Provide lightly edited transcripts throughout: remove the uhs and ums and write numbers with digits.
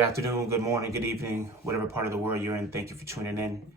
Good afternoon, good morning, good evening, whatever part of the world you're in. Thank you for tuning in.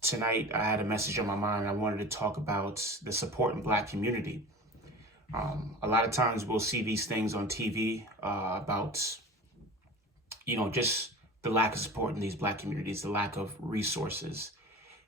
Tonight, I had a message on my mind. I wanted to talk about the support in Black community. A lot of times we'll see these things on TV about, just the lack of support in these Black communities, the lack of resources,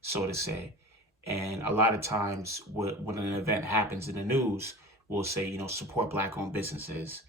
so to say. And a lot of times when an event happens in the news, we'll say, support Black-owned businesses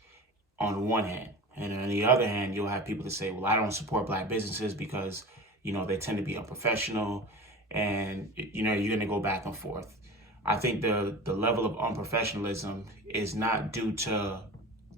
on one hand. And on the other hand, you'll have people that say, well, I don't support Black businesses because, they tend to be unprofessional and, you're going to go back and forth. I think the level of unprofessionalism is not due to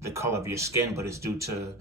the color of your skin, but it's due to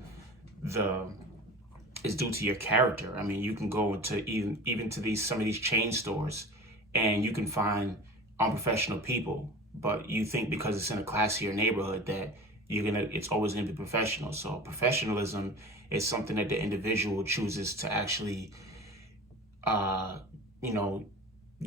your character. I mean, you can go into even to some of these chain stores and you can find unprofessional people, but you think because it's in a classier neighborhood that it's always gonna be professional. So professionalism is something that the individual chooses to actually,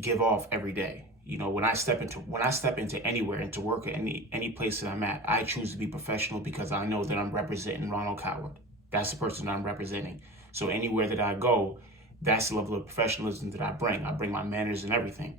give off every day. When I step into anywhere, into work or any place that I'm at, I choose to be professional because I know that I'm representing Ronald Coward. That's the person that I'm representing. So anywhere that I go, that's the level of professionalism that I bring. I bring my manners and everything.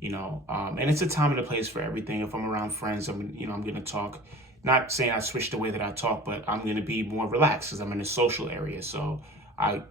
And it's a time and a place for everything. If I'm around friends, I'm gonna talk. Not saying I switched the way that I talk, but I'm going to be more relaxed because I'm in a social area. So I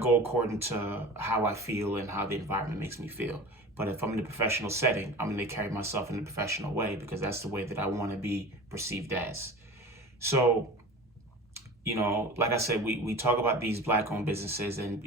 go according to how I feel and how the environment makes me feel. But if I'm in a professional setting, I'm going to carry myself in a professional way because that's the way that I want to be perceived as. So, like I said, we talk about these Black-owned businesses and,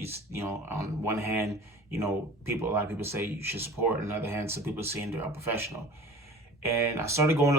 on one hand, a lot of people say you should support. On the other hand, some people saying they're unprofessional. And I started thinking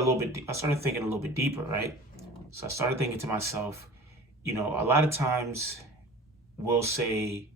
a little bit deeper, right? So I started thinking to myself, a lot of times we'll say,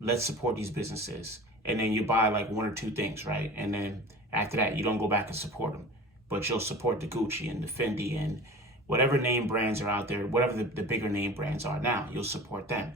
let's support these businesses. And then you buy like one or two things, right? And then after that, you don't go back and support them. But you'll support the Gucci and the Fendi and whatever name brands are out there, whatever the bigger name brands are now, you'll support them.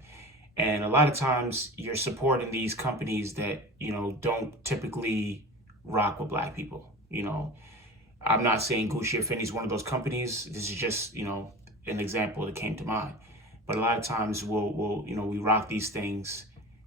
And a lot of times you're supporting these companies that, don't typically rock with Black people, I'm not saying Gucci or Fendi is one of those companies. This is just, an example that came to mind. But a lot of times we rock these things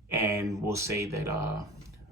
and we'll say that,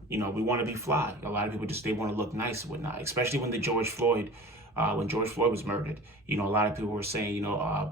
we want to be fly. A lot of people they want to look nice and whatnot, especially when George Floyd was murdered. A lot of people were saying,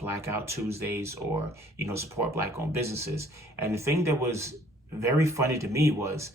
Blackout Tuesdays or, support Black-owned businesses. And the thing that was very funny to me was,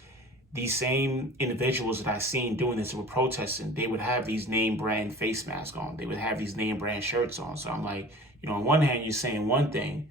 these same individuals that I seen doing this were protesting. They would have these name brand face masks on. They would have these name brand shirts on. So I'm like, on one hand, you're saying one thing,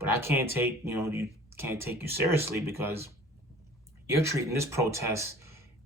but I can't take, you can't take you seriously because you're treating this protest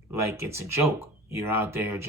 like it's a joke. You're out there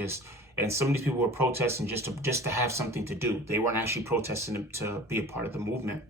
and some of these people were protesting just to have something to do. They weren't actually protesting to be a part of the movement.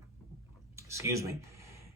Excuse me.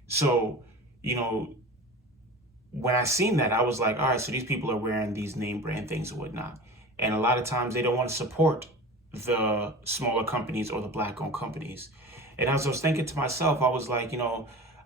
So, when I seen that, I was like, all right, so these people are wearing these name brand things and whatnot. And a lot of times they don't want to support the smaller companies or the Black-owned companies. And as I was thinking to myself, I was like,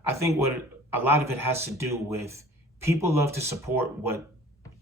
I think what a lot of it has to do with people love to support what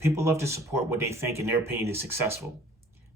they think in their opinion is successful.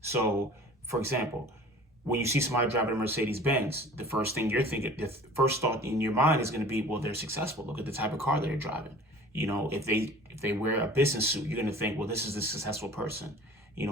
So, for example, when you see somebody driving a Mercedes-Benz, the first thought in your mind is going to be, well, they're successful. Look at the type of car they're driving. If they wear a business suit, you're going to think, well, this is a successful person,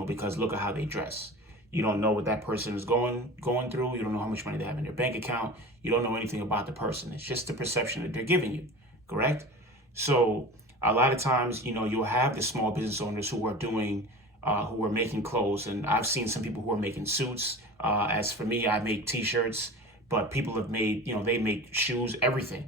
because look at how they dress. You don't know what that person is going through. You don't know how much money they have in their bank account. You don't know anything about the person. It's just the perception that they're giving you, correct? So a lot of times, you'll have the small business owners who are making clothes. And I've seen some people who are making suits. As for me, I make t-shirts, but people have made, they make shoes, everything,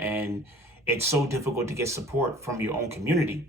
and it's so difficult to get support from your own community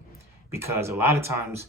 because a lot of times,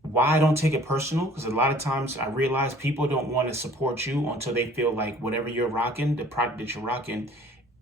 why I don't take it personal, because a lot of times I realize people don't want to support you until they feel like whatever you're rocking, the product that you're rocking,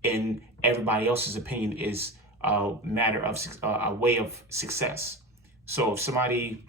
in everybody else's opinion is a matter of a way of success. So if somebody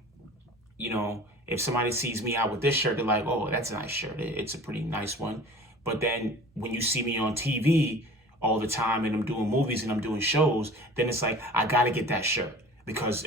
sees me out with this shirt, they're like, oh, that's a nice shirt. It's a pretty nice one. But then when you see me on TV, all the time and I'm doing movies and I'm doing shows, then it's like, I got to get that shirt because,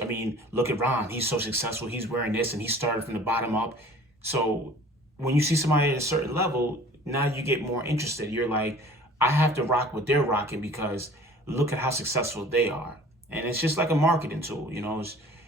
look at Ron. He's so successful. He's wearing this and he started from the bottom up. So when you see somebody at a certain level, now you get more interested. You're like, I have to rock what they're rocking because look at how successful they are. And it's just like a marketing tool,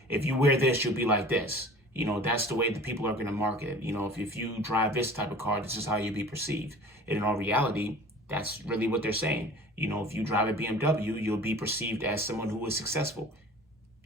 if you wear this, you'll be like this. That's the way the people are going to market it. If you drive this type of car, this is how you'll be perceived. And in all reality, that's really what they're saying. If you drive a BMW, you'll be perceived as someone who is successful.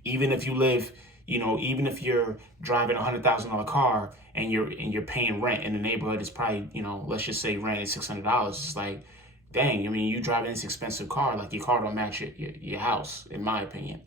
Even if you live, even if you're driving $100,000 car and you're paying rent in the neighborhood, it's probably, let's just say rent is $600. It's like, dang, you driving this expensive car, like your car don't match your house, in my opinion.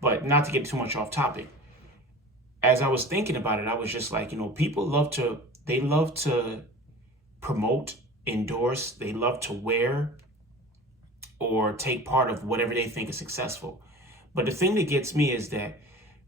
But not to get too much off topic. As I was thinking about it, I was just like, people love to promote, endorse, they love to wear or take part of whatever they think is successful. But the thing that gets me is that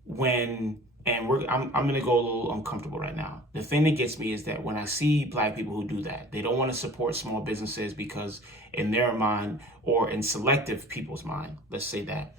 I'm going to go a little uncomfortable right now. The thing that gets me is that when I see Black people who do that, they don't want to support small businesses because in their mind, or in selective people's mind, let's say that,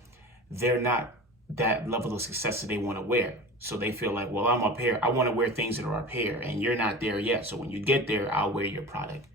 they're not that level of success that they want to wear. So they feel like, well, I'm up here, I want to wear things that are up here, and you're not there yet. So when you get there, I'll wear your product.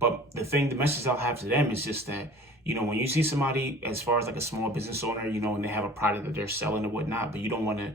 But the message I'll have to them is just that, when you see somebody, as far as like a small business owner, and they have a product that they're selling or whatnot, but you don't want to,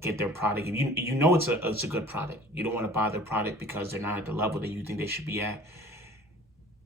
get their product. If it's a good product, you don't want to buy their product because they're not at the level that you think they should be at.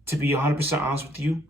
To be 100% honest with you,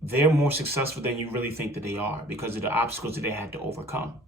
they're more successful than you really think that they are because of the obstacles that they had to overcome.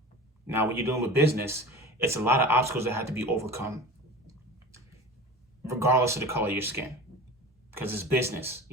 Now, when you're dealing with business, it's a lot of obstacles that have to be overcome, regardless of the color of your skin, because it's business,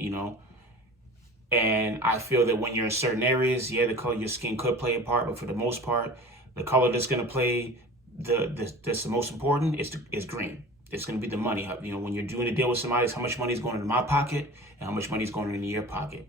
And I feel that when you're in certain areas, the color of your skin could play a part, but for the most part, the color that's going to play that's the most important is green. It's going to be the money. When you're doing a deal with somebody, it's how much money is going into my pocket and how much money is going into your pocket.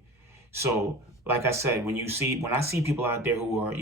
So, like I said, when I see people out there who are,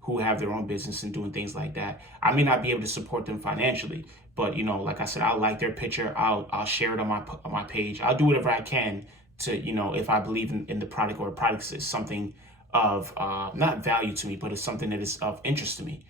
who have their own business and doing things like that, I may not be able to support them financially, but like I said, I'll like their picture. I'll share it on my page. I'll do whatever I can to, if I believe in the product, or a product is something of not value to me, but it's something that is of interest to me.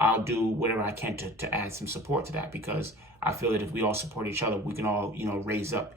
I'll do whatever I can to add some support to that, because I feel that if we all support each other, we can all, raise up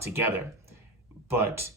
together. But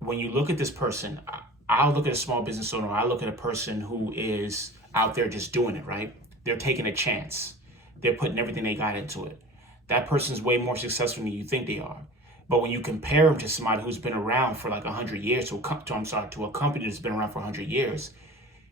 when you look at this person, I'll look at a small business owner, I look at a person who is out there just doing it, right? They're taking a chance. They're putting everything they got into it. That person's way more successful than you think they are. But when you compare them to somebody who's been around for like 100 years, to a company that's been around for 100 years,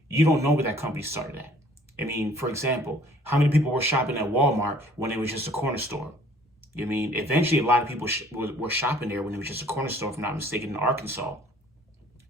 you don't know where that company started at. For example, how many people were shopping at Walmart when it was just a corner store? Eventually a lot of people were shopping there when it was just a corner store, if I'm not mistaken, in Arkansas.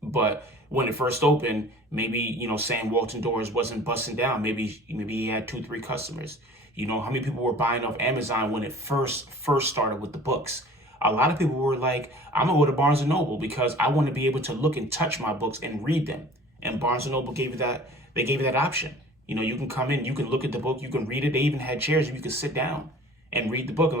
But when it first opened, maybe, Sam Walton doors wasn't busting down. Maybe he had 2-3 customers. How many people were buying off Amazon when it first started with the books? A lot of people were like, I'm gonna go to Barnes & Noble because I want to be able to look and touch my books and read them. And Barnes & Noble gave you that. They gave you that option. You can come in, you can look at the book, you can read it. They even had chairs where you could sit down and read the book. And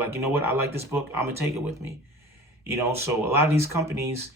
like, you know what? I like this book. I'm gonna take it with me. So a lot of these companies,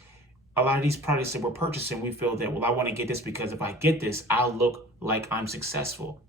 a lot of these products that we're purchasing, we feel that, well, I want to get this because if I get this, I'll look like I'm successful.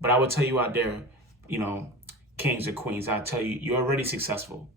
But I would tell you out there, kings or queens, I tell you, you're already successful.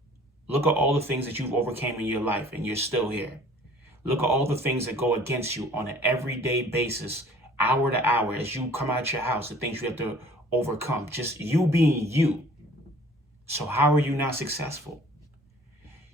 Look at all the things that you've overcame in your life and you're still here. Look at all the things that go against you on an everyday basis, hour to hour, as you come out your house, the things you have to overcome, just you being you. So how are you not successful?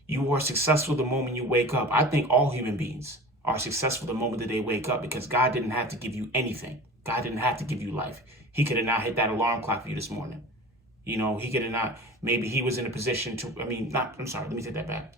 You are successful the moment you wake up. I think all human beings are successful the moment that they wake up, because God didn't have to give you anything. God didn't have to give you life. He could have not hit that alarm clock for you this morning. He could have not, maybe he was in a position to, let me take that back.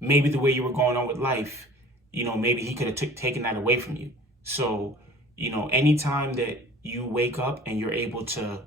Maybe the way you were going on with life, maybe he could have taken that away from you. So, anytime that you wake up and you're able to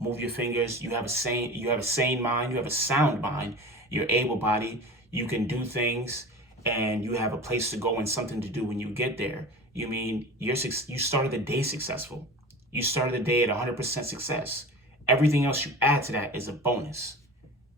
move your fingers, you have a sane mind, you have a sound mind, you're able-bodied, you can do things, and you have a place to go and something to do when you get there. You started the day successful. You started the day at 100% success. Everything else you add to that is a bonus.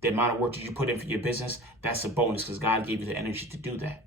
The amount of work that you put in for your business, that's a bonus, because God gave you the energy to do that.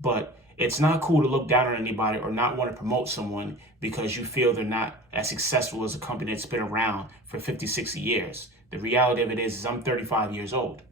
But it's not cool to look down on anybody or not want to promote someone because you feel they're not as successful as a company that's been around for 50, 60 years. The reality of it is I'm 35 years old.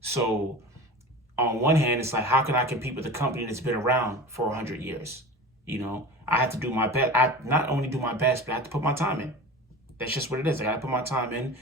So on one hand, it's like, how can I compete with a company that's been around for 100 years? I have to do my best. I not only do my best, but I have to put my time in. That's just what it is. I got to put my time in,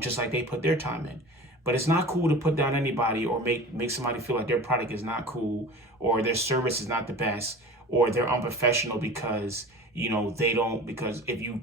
just like they put their time in. But it's not cool to put down anybody or make somebody feel like their product is not cool, or their service is not the best, or they're unprofessional because, they don't, because if you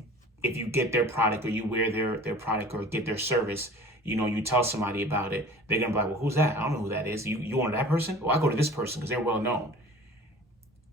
get their product, or you wear their product, or get their service, you tell somebody about it, they're going to be like, well, who's that? I don't know who that is. You want that person? Well, I go to this person because they're well known.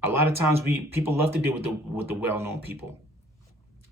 A lot of times people love to deal with the well-known people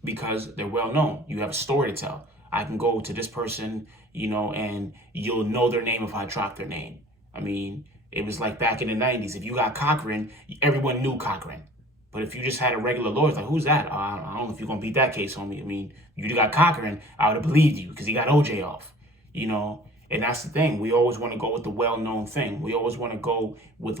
because they're well known. You have a story to tell. I can go to this person, and you'll know their name if I drop their name. I mean, it was like back in the 90s. If you got Cochran, everyone knew Cochran. But if you just had a regular lawyer, it's like, who's that? I don't know if you're going to beat that case on me. I mean, you got Cochran, I would have believed you because he got OJ off, And that's the thing. We always want to go with the well-known thing. We always want to go with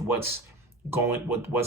what's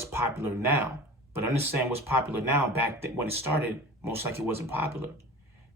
popular now. But understand what's popular now, back then when it started, most likely wasn't popular.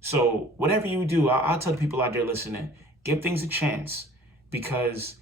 So whatever you do, I'll tell the people out there listening, give things a chance, because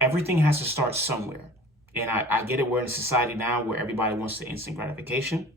everything has to start somewhere. And I get it, we're in a society now where everybody wants the instant gratification,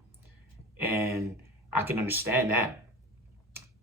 and I can understand that.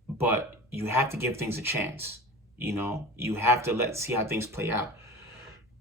But you have to give things a chance. You have to see how things play out.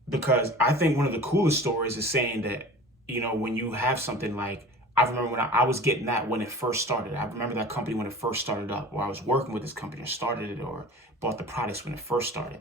Because I think one of the coolest stories is saying that, when you have something like, I remember when I was getting that when it first started. I remember that company when it first started up, or I was working with this company or started it, or bought the products when it first started.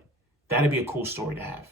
That'd be a cool story to have.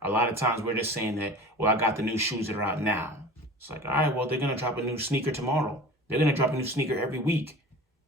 A lot of times we're just saying that, well, I got the new shoes that are out now. It's like, all right, well, they're going to drop a new sneaker tomorrow. They're going to drop a new sneaker every week.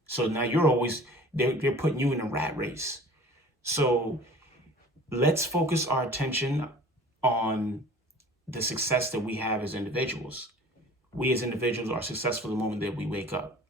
So now they're putting you in a rat race. So let's focus our attention on the success that we have as individuals. We as individuals are successful the moment that we wake up.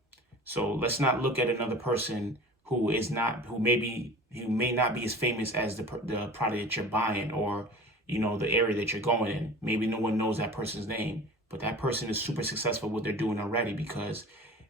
So let's not look at another person who may not be as famous as the product that you're buying, or the area that you're going in. Maybe no one knows that person's name, but that person is super successful what they're doing already because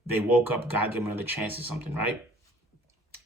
they woke up, God gave them another chance at something, right?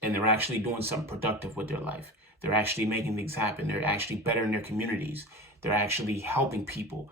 And they're actually doing something productive with their life. They're actually making things happen. They're actually better in their communities. They're actually helping people,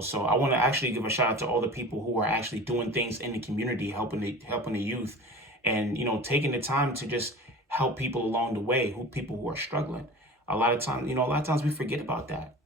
So I want to actually give a shout out to all the people who are actually doing things in the community, helping the youth, and taking the time to just help people along the way, people who are struggling. A lot of times we forget about that.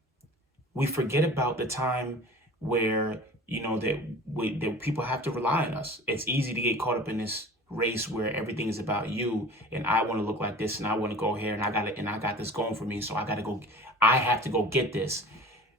We forget about the time where that people have to rely on us. It's easy to get caught up in this race where everything is about you, and I want to look like this, and I want to go here, and I got this going for me, so I have to go get this.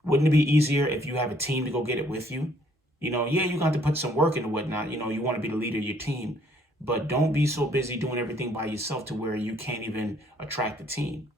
Wouldn't it be easier if you have a team to go get it with you? Yeah, you got to put some work in and whatnot. You want to be the leader of your team, but don't be so busy doing everything by yourself to where you can't even attract a team.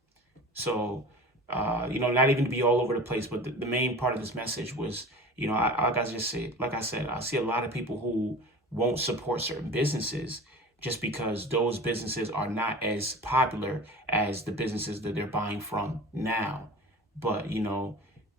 So, not even to be all over the place, but the main part of this message was, like I said, I see a lot of people who won't support certain businesses just because those businesses are not as popular as the businesses that they're buying from now. But,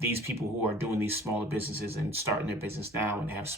these people who are doing these smaller businesses and starting their business now and have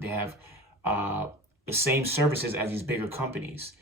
they have the same services as these bigger companies.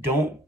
Don't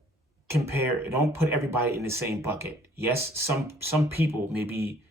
put everybody in the same bucket. Yes, some people may be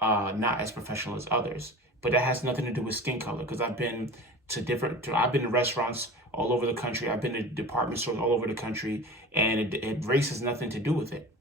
not as professional as others, but that has nothing to do with skin color. Because I've been to restaurants all over the country. I've been to department stores all over the country, and race has nothing to do with it.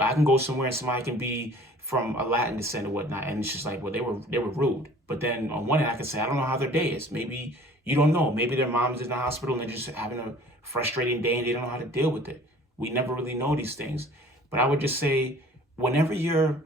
I can go somewhere and somebody can be from a Latin descent or whatnot, and it's just like, well, they were rude. But then on one hand, I can say, I don't know how their day is. Maybe you don't know. Maybe their mom's in the hospital and they're just having a frustrating day and they don't know how to deal with it. We never really know these things. But I would just say, whenever you're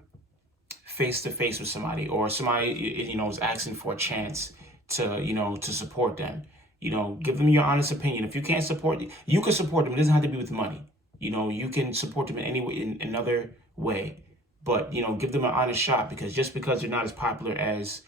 face to face with somebody, or somebody is asking for a chance to support them, give them your honest opinion. If you can't support, you can support them. It doesn't have to be with money. You can support them in any way, in another way. But give them an honest shot, because just because they're not as popular as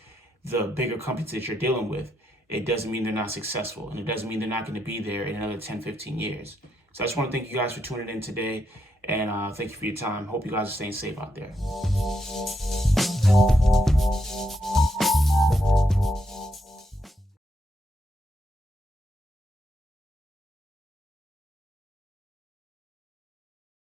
the bigger companies that you're dealing with, it doesn't mean they're not successful, and it doesn't mean they're not going to be there in another 10, 15 years. So I just want to thank you guys for tuning in today, and thank you for your time. Hope you guys are staying safe out there.